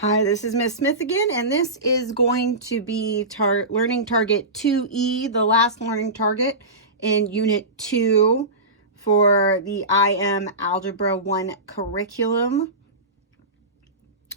Hi, this is Miss Smith again, and this is going to be Learning Target 2E, the last learning target in Unit 2 for the IM Algebra 1 curriculum.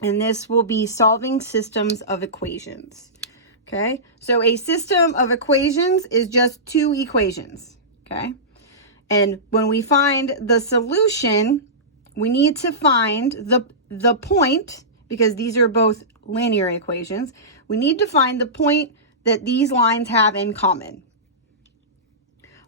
And this will be solving systems of equations. Okay, so a system of equations is just two equations. Okay, and when we find the solution, we need to find the point, because these are both linear equations. We need to find the point that these lines have in common.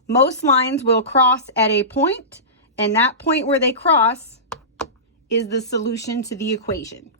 Most lines will cross at a point, and that point where they cross is the solution to the equation.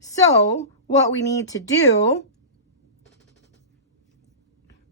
So what we need to do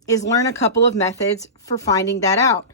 is learn a couple of methods for finding that out.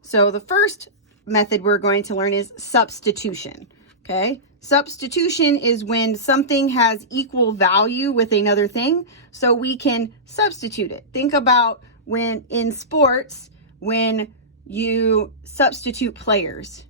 So the first method we're going to learn is substitution. Okay, substitution is when something has equal value with another thing, so we can substitute it. Think about when in sports, when you substitute players.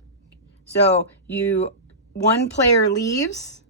So one player leaves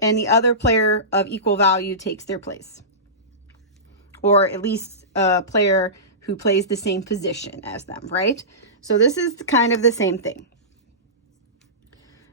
and the other player of equal value takes their place, or at least a player who plays the same position as them, right? So this is kind of the same thing.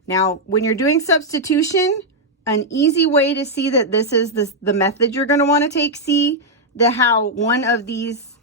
Now, when you're doing substitution, an easy way to see that this is the method you're going to want to take, see how one of these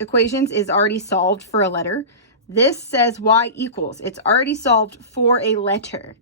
equations is already solved for a letter. This says y equals. It's already solved for a letter,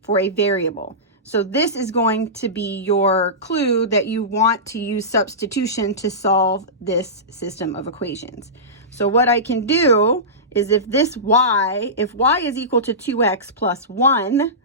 for a variable. So this is going to be your clue that you want to use substitution to solve this system of equations. So what I can do is if y is equal to 2x plus 1,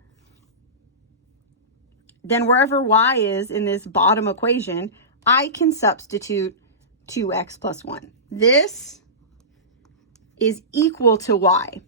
then wherever y is in this bottom equation, I can substitute 2x plus 1. This is equal to y.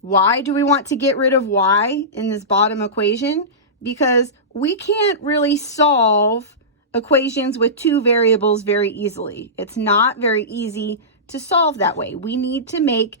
Why do we want to get rid of y in this bottom equation? Because we can't really solve equations with two variables very easily. It's not very easy to solve that way. We need to make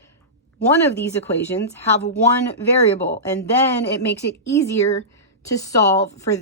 one of these equations have one variable, and then it makes it easier to solve for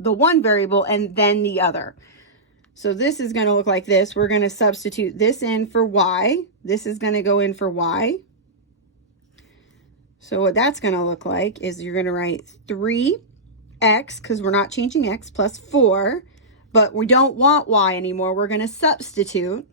the one variable and then the other. So this is going to look like this. We're going to substitute this in for y. This is going to go in for y. So what that's going to look like is you're going to write 3x, because we're not changing x, plus 4, but we don't want y anymore. We're going to substitute.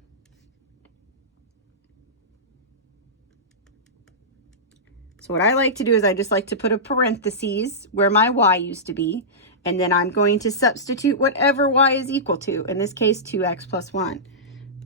So what I like to do is I just like to put a parentheses where my y used to be, and then I'm going to substitute whatever y is equal to. In this case, 2x plus 1.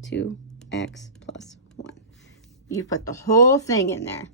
2x plus 1. You put the whole thing in there.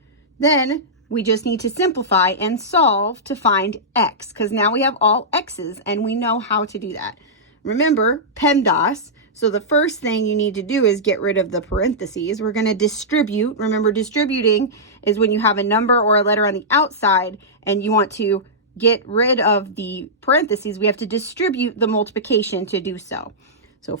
Then we just need to simplify and solve to find x, because now we have all x's and we know how to do that. Remember, PEMDAS. So the first thing you need to do is get rid of the parentheses. We're going to distribute. Remember, distributing is when you have a number or a letter on the outside and you want to get rid of the parentheses. We have to distribute the multiplication to do so. So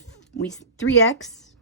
3x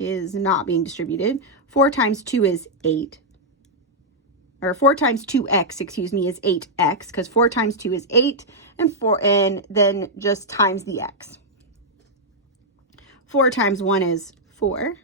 is not being distributed. 4 times 2 is 8. Or 4 times 2x, excuse me, is 8x, because 4 times 2 is 8, and then just times the x. 4 times 1 is 4,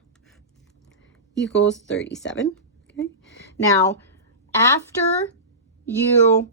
equals 37. Okay. Now, after you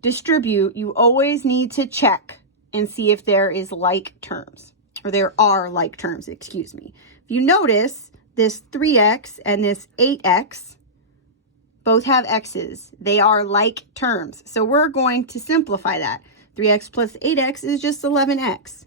distribute, you always need to check and see if there is like terms, or there are like terms, excuse me. If you notice, this 3x and this 8x both have x's. They are like terms. So we're going to simplify that. 3x plus 8x is just 11x.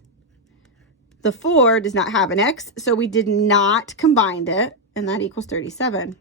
The 4 does not have an x, so we did not combine it, and that equals 37.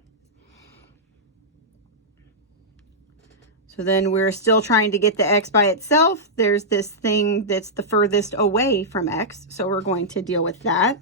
So then we're still trying to get the x by itself. There's this thing that's the furthest away from x, so we're going to deal with that.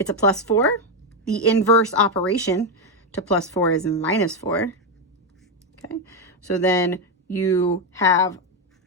It's a plus 4. The inverse operation to plus 4 is minus 4. Okay, so then you have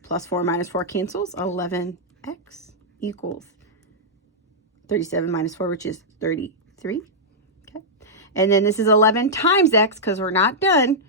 plus 4 minus 4 cancels. 11x equals 37 minus 4, which is 33. Okay, and then this is 11 times x, because we're not done.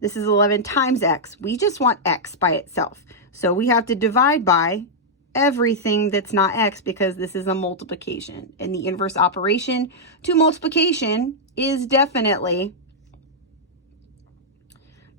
This is 11 times x. We just want x by itself. So we have to divide by everything that's not x because this is a multiplication. And the inverse operation to multiplication is definitely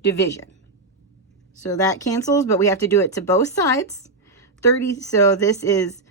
division. So that cancels, but we have to do it to both sides. 30, so this is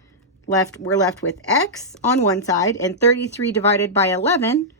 left, we're left with x on one side, and 33 divided by 11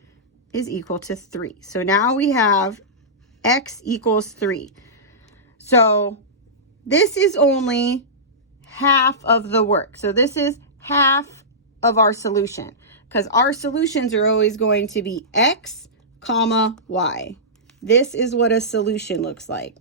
is equal to 3. So now we have x equals 3. So this is only half of the work. So this is half of our solution, because our solutions are always going to be x, comma, y. This is what a solution looks like.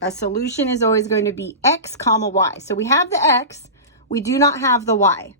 A solution is always going to be x, comma, y. So we have the x, we do not have the y.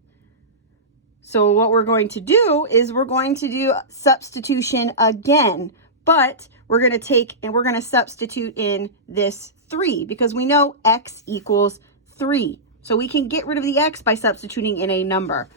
So what we're going to do is we're going to do substitution again, but we're going to take and we're going to substitute in this 3 because we know x equals 3. So we can get rid of the x by substituting in a number.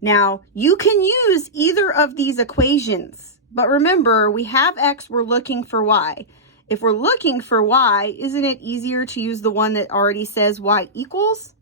Now, you can use either of these equations, but remember, we have x, we're looking for y. If we're looking for y, isn't it easier to use the one that already says y equals?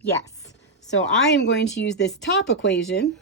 Yes. So I am going to use this top equation,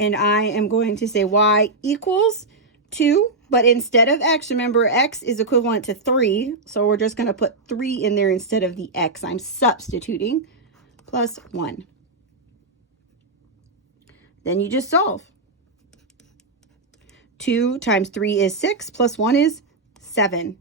and I am going to say y equals 2, but instead of x, remember x is equivalent to 3, so we're just going to put 3 in there instead of the x. I'm substituting, plus 1. Then you just solve. 2 times 3 is 6, plus 1 is 7.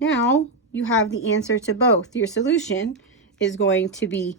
Now you have the answer to both. Your solution is going to be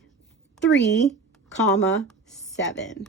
3, comma, 7.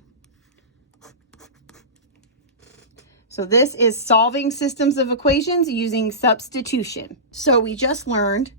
So this is solving systems of equations using substitution. So we just learned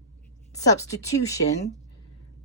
substitution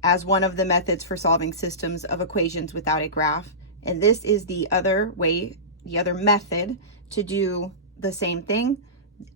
as one of the methods for solving systems of equations without a graph. And this is the other way, the other method to do the same thing.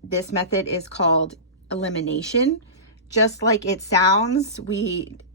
This method is called elimination. Just like it sounds,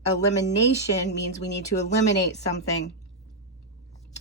elimination means we need to eliminate something.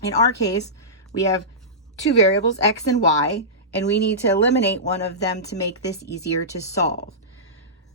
In our case, we have two variables, x and y, and we need to eliminate one of them to make this easier to solve.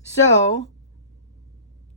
So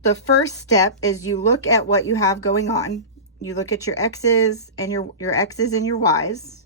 the first step is you look at what you have going on. You look at your x's and your x's and your y's.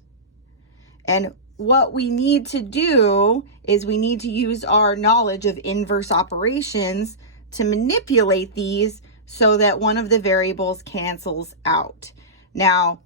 And what we need to do is we need to use our knowledge of inverse operations to manipulate these so that one of the variables cancels out. Now,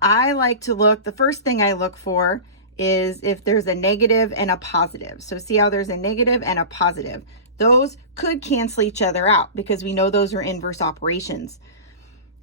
I like to look, the first thing I look for is if there's a negative and a positive. So see how there's a negative and a positive. Those could cancel each other out because we know those are inverse operations.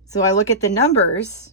So I look at the numbers,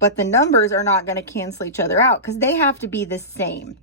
but the numbers are not going to cancel each other out because they have to be the same.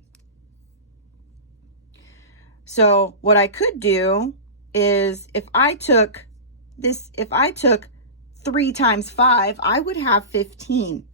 So what I could do is if I took 3 times 5, I would have 15.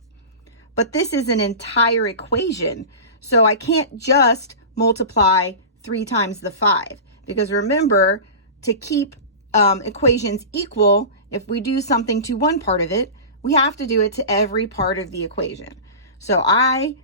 But this is an entire equation. So I can't just multiply 3 times the 5. Because remember, to keep equations equal, if we do something to one part of it, we have to do it to every part of the equation. So I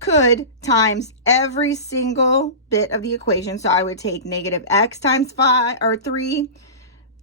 could times every single bit of the equation. So I would take negative x times 5 or 3,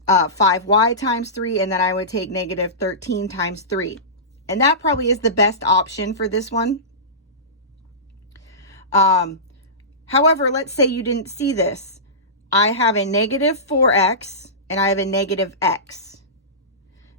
5y times 3, and then I would take negative 13 times 3. And that probably is the best option for this one. However, let's say you didn't see this. I have a negative 4x and I have a negative x.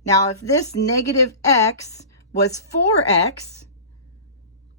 Now, if this negative x was 4x,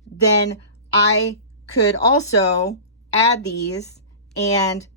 then I could also add these and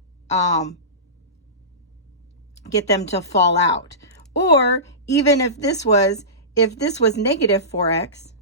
get them to fall out. Or even if this was negative 4x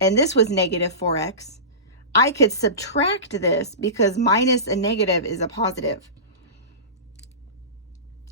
and this was negative 4x, I could subtract this because minus a negative is a positive.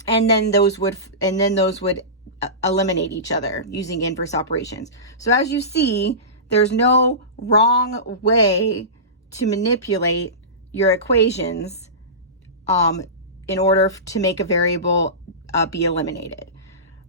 And then those would eliminate each other using inverse operations. So as you see, there's no wrong way to manipulate your equations in order to make a variable be eliminated.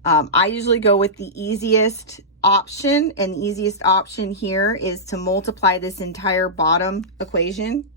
I usually go with the easiest option, and the easiest option here is to multiply this entire bottom equation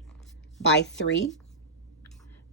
by 3,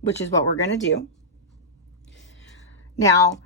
which is what we're going to do. Now,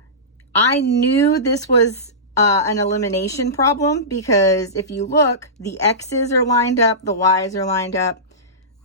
I knew this was an elimination problem because if you look, the x's are lined up, the y's are lined up,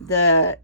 the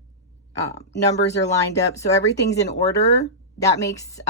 numbers are lined up, so everything's in order. That makes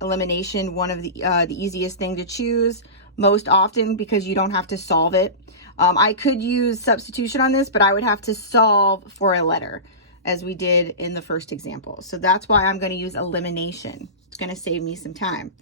elimination one of the easiest thing to choose most often because you don't have to solve it. I could use substitution on this, but I would have to solve for a letter as we did in the first example. So that's why I'm going to use elimination. It's going to save me some time.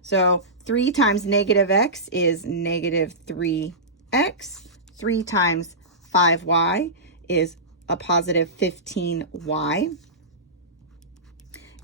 So 3 times negative x is negative 3x. 3 times 5y is a positive 15y.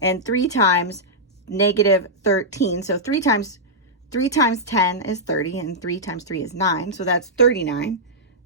And 3 times negative 13. So 3 times 10 is 30, and 3 times 3 is 9. So that's 39,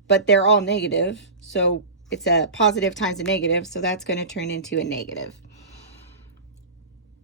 but they're all negative. So it's a positive times a negative. So that's going to turn into a negative.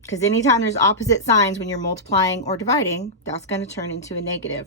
Because anytime there's opposite signs when you're multiplying or dividing, that's going to turn into a negative.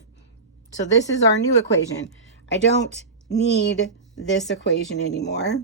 So this is our new equation. I don't need this equation anymore.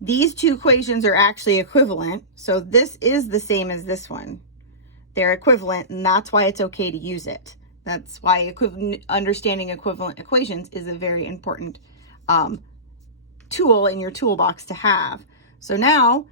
These two equations are actually equivalent. So this is the same as this one. They're equivalent, and that's why it's okay to use it. That's why understanding equivalent equations is a very important tool in your toolbox to have. So now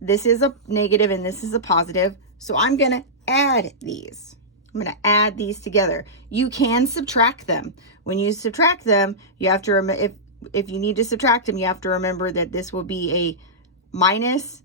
this is a negative and this is a positive. So I'm going to add these. I'm going to add these together. You can subtract them. When you subtract them, you have to remember, if you need to subtract them, you have to remember that this will be a minus,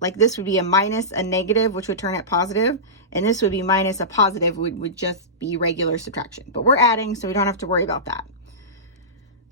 like this would be a minus a negative, which would turn it positive, and this would be minus a positive, would just be regular subtraction. But we're adding, so we don't have to worry about that.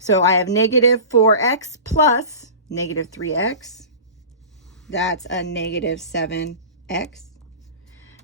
So I have negative 4x plus negative 3x. That's a negative 7x.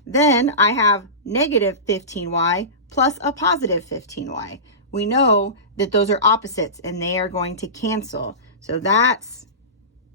Then I have negative 15y plus a positive 15y. We know that those are opposites and they are going to cancel. So that's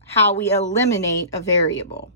how we eliminate a variable.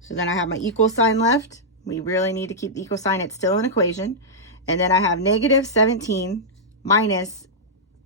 So then I have my equal sign left. We really need to keep the equal sign. It's still an equation. And then I have negative 17 minus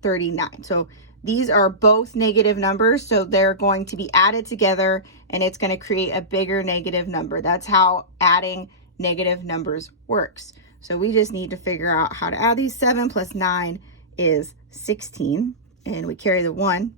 39. So these are both negative numbers, so they're going to be added together and it's going to create a bigger negative number. That's how adding negative numbers works. So we just need to figure out how to add these. 7 plus 9 is 16, and we carry the 1.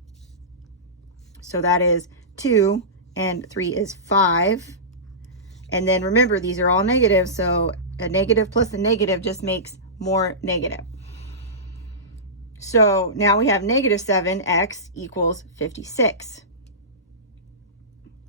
So that is 2, and 3 is 5. And then remember, these are all negative, so a negative plus a negative just makes more negative. So now we have negative 7x equals 56.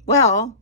Well,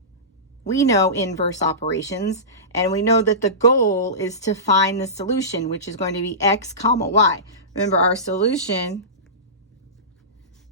we know inverse operations, and we know that the goal is to find the solution, which is going to be x comma y. Remember, our solution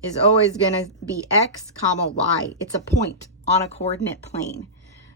is always going to be x comma y. It's a point on a coordinate plane.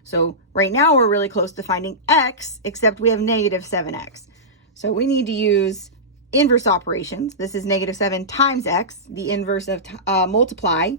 So right now we're really close to finding x, except we have negative 7x. So we need to use inverse operations. This is negative 7 times x. The inverse of multiply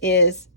is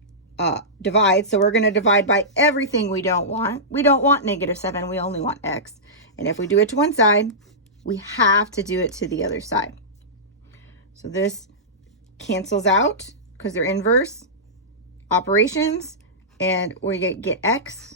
divide. So we're going to divide by everything we don't want. We don't want negative 7. We only want x. And if we do it to one side, we have to do it to the other side. So this cancels out because they're inverse operations, and we get x.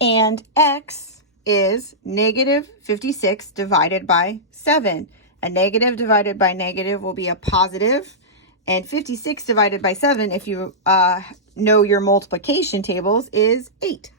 And x is negative 56 divided by 7. A negative divided by negative will be a positive, and 56 divided by 7, if you know your multiplication tables, is 8.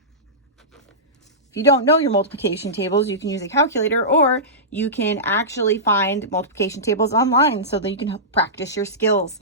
If you don't know your multiplication tables, you can use a calculator, or you can actually find multiplication tables online so that you can practice your skills.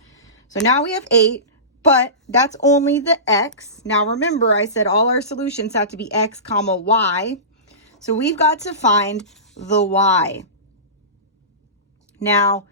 So now we have 8, but that's only the x. Now remember, I said all our solutions have to be x comma y. So we've got to find the y. Now,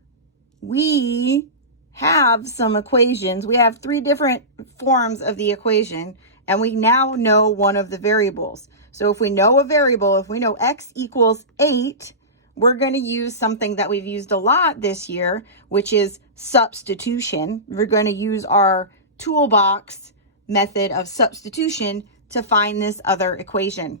we have some equations. We have 3 different forms of the equation, and we now know one of the variables. So if we know a variable, if we know x equals 8, we're going to use something that we've used a lot this year, which is substitution. We're going to use our toolbox method of substitution to find this other equation.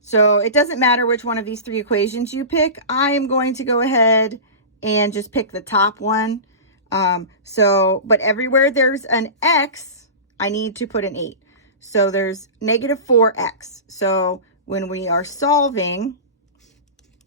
So it doesn't matter which one of these three equations you pick. I am going to go ahead and just pick the top one. But everywhere there's an x, I need to put an 8. So there's negative 4x. So when we are solving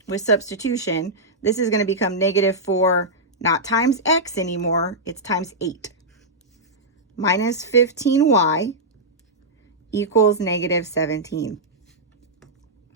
with substitution, this is going to become negative 4, not times x anymore, it's times 8. Minus 15y equals negative 17.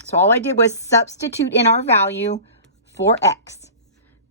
So all I did was substitute in our value for x.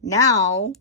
Now,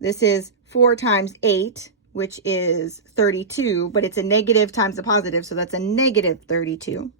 this is 4 times 8, which is 32, but it's a negative times a positive, so that's a negative 32.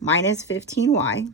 Minus 15y.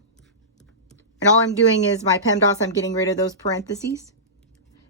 And all I'm doing is my PEMDAS, I'm getting rid of those parentheses.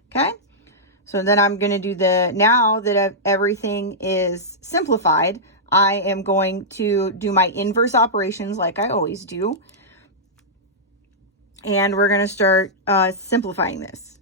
Okay? So then I'm going to do now that everything is simplified, I am going to do my inverse operations like I always do. And we're going to start simplifying this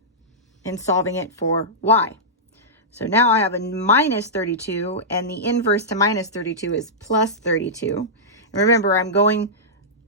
and solving it for y. So now I have a minus 32, and the inverse to minus 32 is plus 32. And remember,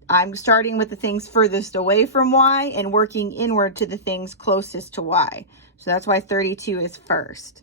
I'm starting with the things furthest away from y and working inward to the things closest to y. So that's why 32 is first.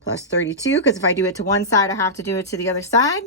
Plus 32, because if I do it to one side, I have to do it to the other side.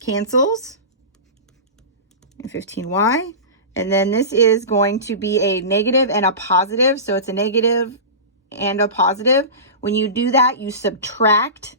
Cancels. And 15y. And then this is going to be a negative and a positive. So it's a negative and a positive. When you do that, you subtract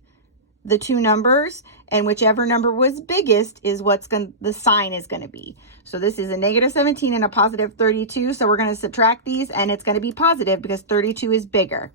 the two numbers, and whichever number was biggest is the sign is going to be. So this is a negative 17 and a positive 32. So we're going to subtract these, and it's going to be positive because 32 is bigger.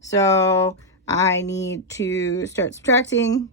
So I need to start subtracting.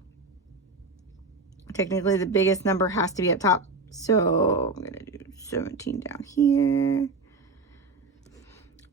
Technically, the biggest number has to be up top. So I'm going to do 17 down here.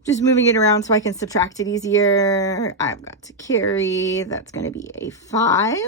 Just moving it around so I can subtract it easier. I've got to carry. That's going to be a 5.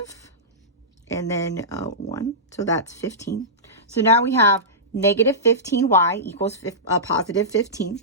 And then a 1. So that's 15. So now we have negative 15y equals a positive 15.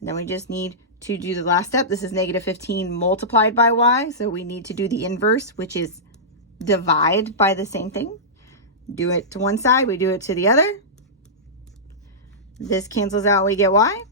And then we just need to do the last step. This is negative 15 multiplied by y. So we need to do the inverse, which is divide by the same thing. Do it to one side, we do it to the other. This cancels out, we get y.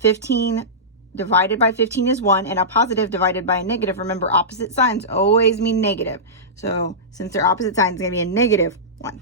15 divided by 15 is 1, and a positive divided by a negative. Remember, opposite signs always mean negative. So since they're opposite signs, it's going to be a negative 1.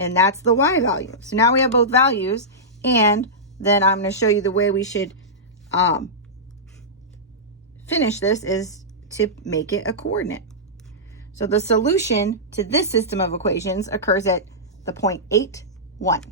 And that's the y value. So now we have both values, and then I'm going to show you the way we should finish this is to make it a coordinate. So the solution to this system of equations occurs at the point 1,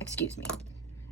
excuse me.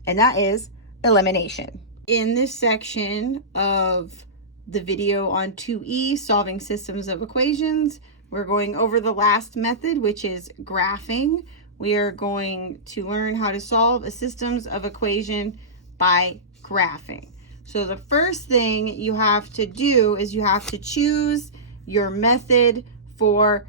And that is elimination. In this section of the video on 2E, solving systems of equations, we're going over the last method, which is graphing. We are going to learn how to solve a systems of equation by graphing. So the first thing you have to do is you have to choose your method for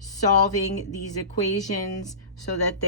solving these equations so that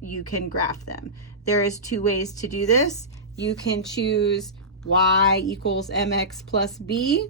you can graph them. There is 2 ways to do this. You can choose y equals mx plus b,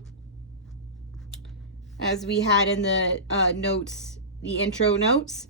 as we had in the notes, the intro notes,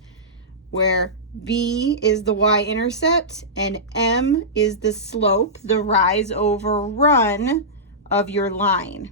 where b is the y-intercept and m is the slope, the rise over run of your line.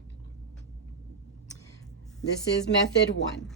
This is method 1.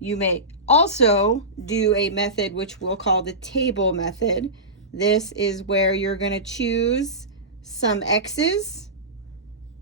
You may also do a method which we'll call the table method. This is where you're going to choose some x's,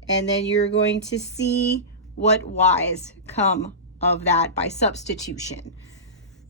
and then you're going to see what y's come of that by substitution.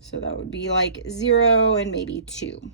So that would be like 0 and maybe 2.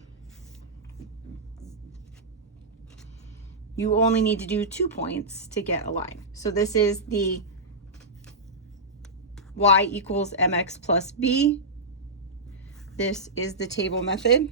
You only need to do 2 points to get a line. So this is the y equals mx plus b. This is the table method.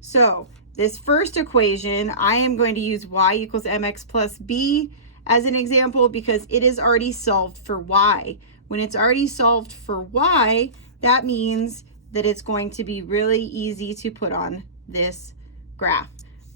So this first equation, I am going to use y equals mx plus b as an example because it is already solved for y. When it's already solved for y, that means that it's going to be really easy to put on this graph.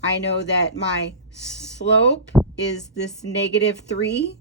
I know that my slope is this -3.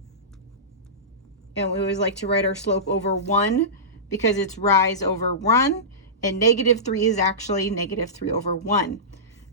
And we always like to write our slope over 1 because it's rise over run. And -3 is actually -3 over 1.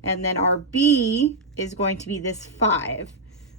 And then our B is going to be this 5.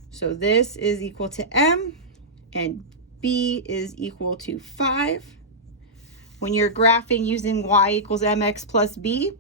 So this is equal to M, and B is equal to 5. When you're graphing using y equals mx plus b,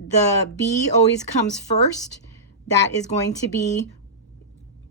the B always comes first. That is going to be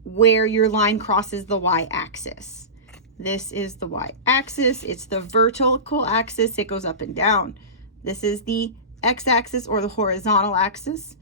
where your line crosses the y-axis. This is the y-axis. It's the vertical axis. It goes up and down. This is the x-axis, or the horizontal axis,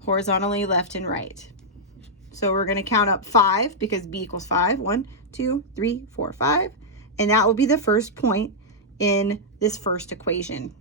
horizontally left and right. So we're going to count up 5 because B equals 5. 1, 2, 3, 4, 5. And that will be the first point in this first equation.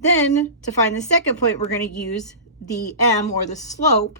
Then to find the second point, we're going to use the M, or the slope.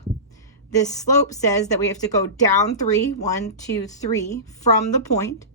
This slope says that we have to go down 3, 1, 2, 3 from the point,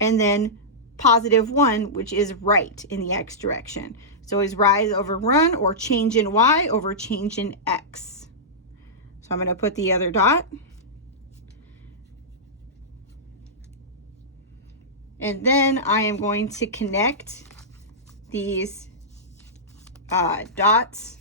and then +1, which is right in the x direction. So is rise over run, or change in y over change in x. So I'm going to put the other dot. And then I am going to connect these dots.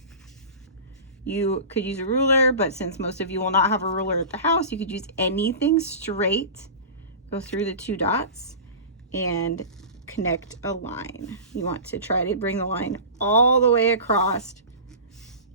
You could use a ruler, but since most of you will not have a ruler at the house, you could use anything straight. Go through the 2 dots and connect a line. You want to try to bring the line all the way across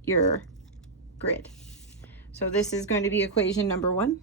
your grid. So this is going to be equation number 1.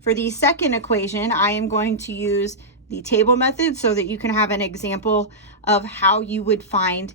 For the second equation, I am going to use the table method so that you can have an example of how you would find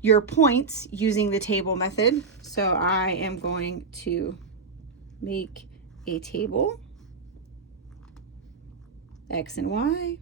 your points using the table method. So I am going to make a table, X and Y,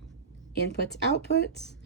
inputs, outputs.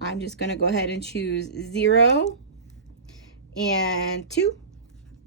I'm just going to go ahead and choose 0 and 2,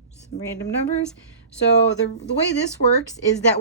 some random numbers. So the way this works is that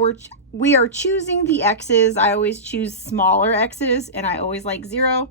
we are choosing the X's. I always choose smaller X's, and I always like 0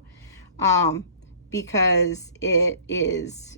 because it is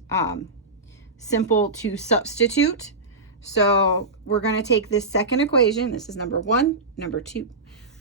simple to substitute. So we're going to take this second equation. This is number 1, number 2.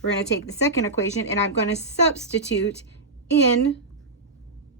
We're going to take the second equation, and I'm going to substitute in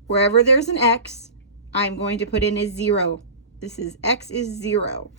wherever there's an X. I'm going to put in a 0. This is X is 0.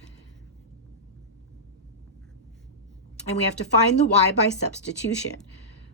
And we have to find the Y by substitution.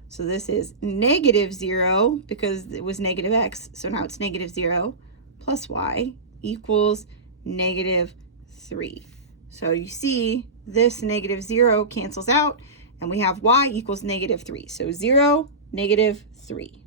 So this is -0 because it was -X. So now it's -0 plus Y equals -3. So you see this -0 cancels out, and we have Y equals -3. So 0, -3.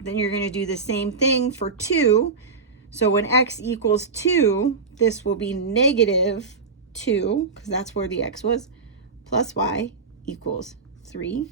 Then you're going to do the same thing for 2. So when X equals 2, this will be -2, because that's where the X was, plus Y equals 3.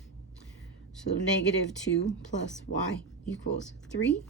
So -2 plus Y equals 3.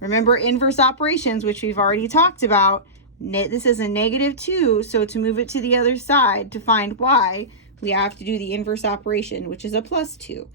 Remember inverse operations, which we've already talked about. This is a -2, so to move it to the other side to find Y, we have to do the inverse operation, which is a +2.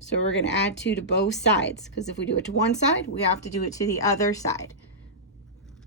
So we're going to add 2 to both sides, because if we do it to one side, we have to do it to the other side.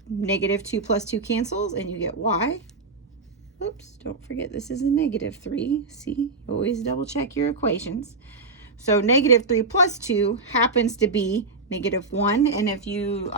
-2 plus 2 cancels, and you get Y. Oops, don't forget this is a -3. See, always double check your equations. So -3 plus 2 happens to be -1. And if you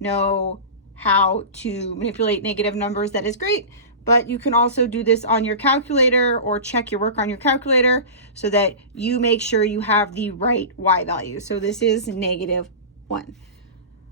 know how to manipulate negative numbers, that is great. But you can also do this on your calculator, or check your work on your calculator so that you make sure you have the right Y value. So this is -1.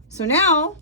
So now,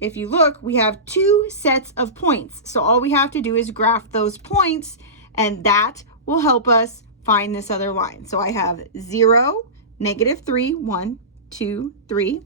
if you look, we have 2 sets of points. So all we have to do is graph those points, and that will help us find this other line. So I have 0, -3, 1, 2, 3.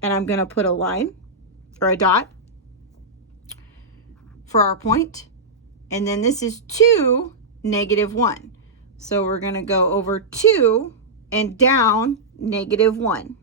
And I'm going to put a line, or a dot, for our point. And then this is 2, -1. So we're going to go over 2 and down -1.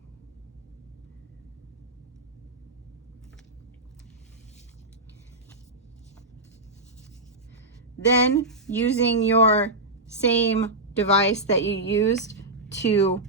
Then, using your same device that you used to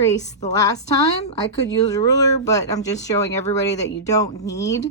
trace the last time. I could use a ruler, but I'm just showing everybody that you don't need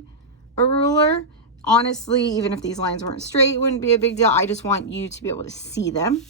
a ruler. Honestly, even if these lines weren't straight, it wouldn't be a big deal. I just want you to be able to see them.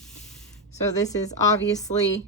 So this is obviously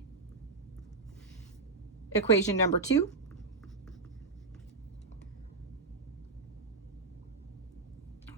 equation number 2.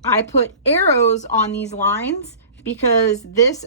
I put arrows on these lines because these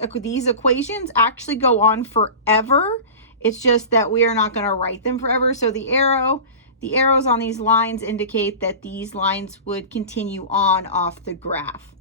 equations actually go on forever. It's just that we are not going to write them forever. So the arrows on these lines indicate that these lines would continue on off the graph.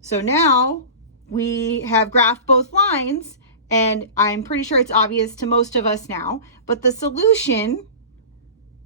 So now we have graphed both lines, and I'm pretty sure it's obvious to most of us now, but the solution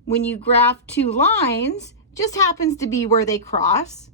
when you graph 2 lines just happens to be where they cross.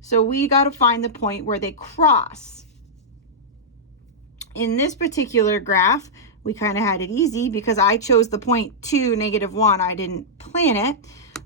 So we got to find the point where they cross. In this particular graph, we kind of had it easy because I chose the point 2, -1. I didn't plan it.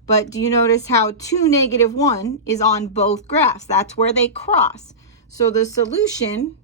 But do you notice how 2, -1 is on both graphs? That's where they cross. So the solution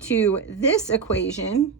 to this equation,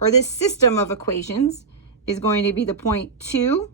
or this system of equations, is going to be the point 2,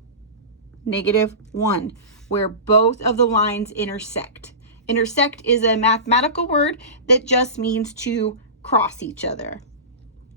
-1, where both of the lines intersect. Intersect is a mathematical word that just means to cross each other.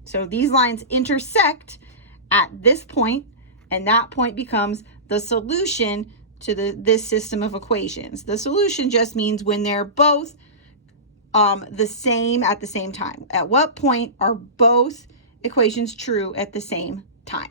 So these lines intersect at this point, and that point becomes the solution to this system of equations. The solution just means when they're both the same at the same time. At what point are both equations true at the same time?